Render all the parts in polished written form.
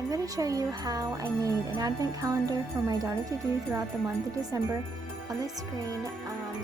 I'm going to show you how I made an advent calendar for my daughter to do throughout the month of December. On the screen,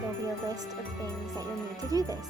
there'll be a list of things that you'll need to do this.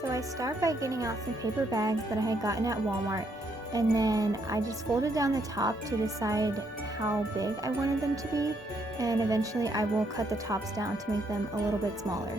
So I start by getting out some paper bags that I had gotten at Walmart, and then I just folded down the top to decide how big I wanted them to be, and eventually I will cut the tops down to make them a little bit smaller.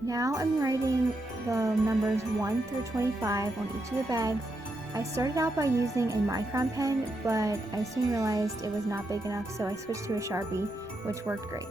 Now I'm writing the numbers 1 through 25 on each of the bags. I started out by using a micron pen, but I soon realized it was not big enough, so I switched to a Sharpie, which worked great.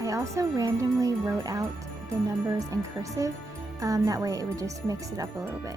I also randomly wrote out the numbers in cursive, that way it would just mix it up a little bit.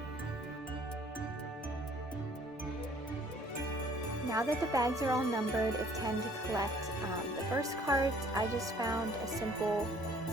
Now that the bags are all numbered, it's time to collect the verse cards. I just found some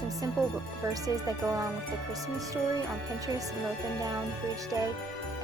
simple verses that go along with the Christmas story on Pinterest and wrote them down for each day,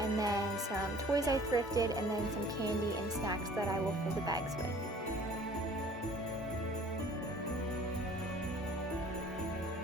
and then some toys I thrifted, and then some candy and snacks that I will fill the bags with.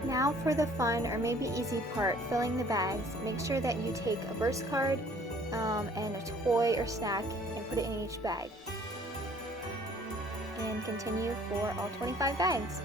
Now for the fun or maybe easy part, filling the bags. Make sure that you take a verse card and a toy or snack and put it in each bag. And continue for all 25 bags.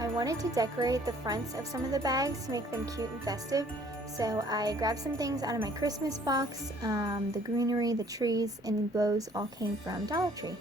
I wanted to decorate the fronts of some of the bags to make them cute and festive, so I grabbed some things out of my Christmas box. The greenery, the trees, and the bows all came from Dollar Tree.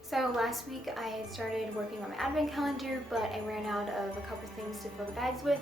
So last week I had started working on my advent calendar, but I ran out of a couple things to fill the bags with.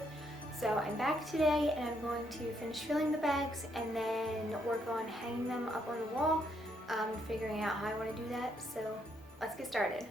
So I'm back today and I'm going to finish filling the bags and then work on hanging them up on the wall and figuring out how I want to do that. So let's get started.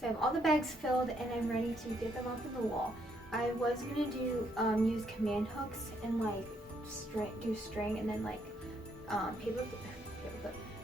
So I have all the bags filled and I'm ready to get them up on the wall. I was gonna do use command hooks and like do string and then like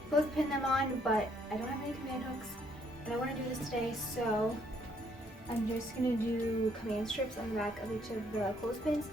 clothespin them on, but I don't have any command hooks and I want to do this today, so I'm just gonna do command strips on the back of each of the clothespins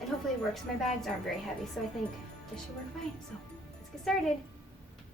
and hopefully it works. My bags aren't very heavy, so I think this should work fine. So let's get started.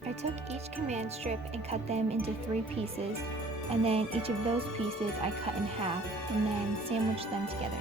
I took each command strip and cut them into 3 pieces, and then each of those pieces I cut in half and then sandwiched them together.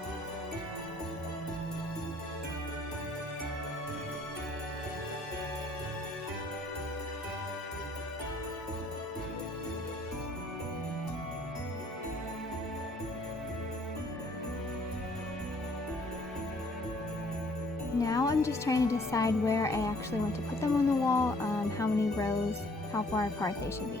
Now I'm just trying to decide where I actually want to put them on the wall, how many rows, how far apart they should be.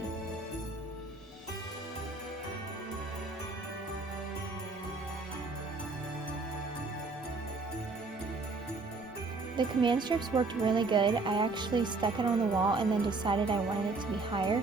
The command strips worked really good. I actually stuck it on the wall and then decided I wanted it to be higher.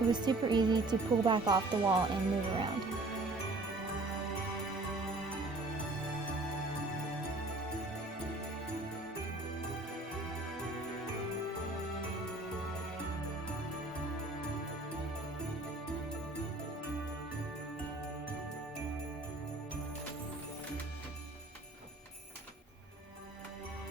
It was super easy to pull back off the wall and move around.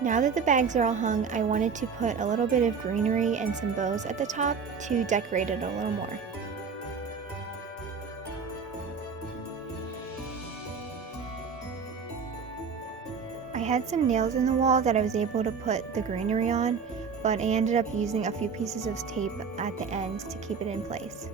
Now that the bags are all hung, I wanted to put a little bit of greenery and some bows at the top to decorate it a little more. I had some nails in the wall that I was able to put the greenery on, but I ended up using a few pieces of tape at the ends to keep it in place.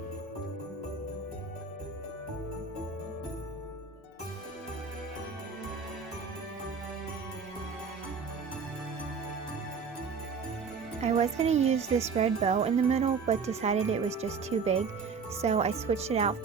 I was going to use this red bow in the middle, but decided it was just too big, so I switched it out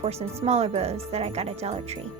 for some smaller bows that I got at Dollar Tree.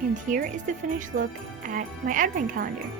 And here is the finished look at my advent calendar.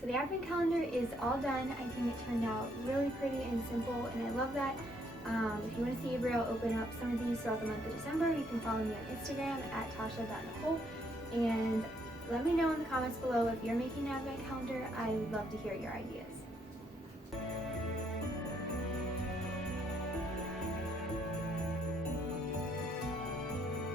So the advent calendar is all done. I think it turned out really pretty and simple, and I love that. If you want to see Gabriel open up some of these throughout the month of December, you can follow me on Instagram at tasha.nicole, and let me know in the comments below if you're making an advent calendar. I would love to hear your ideas.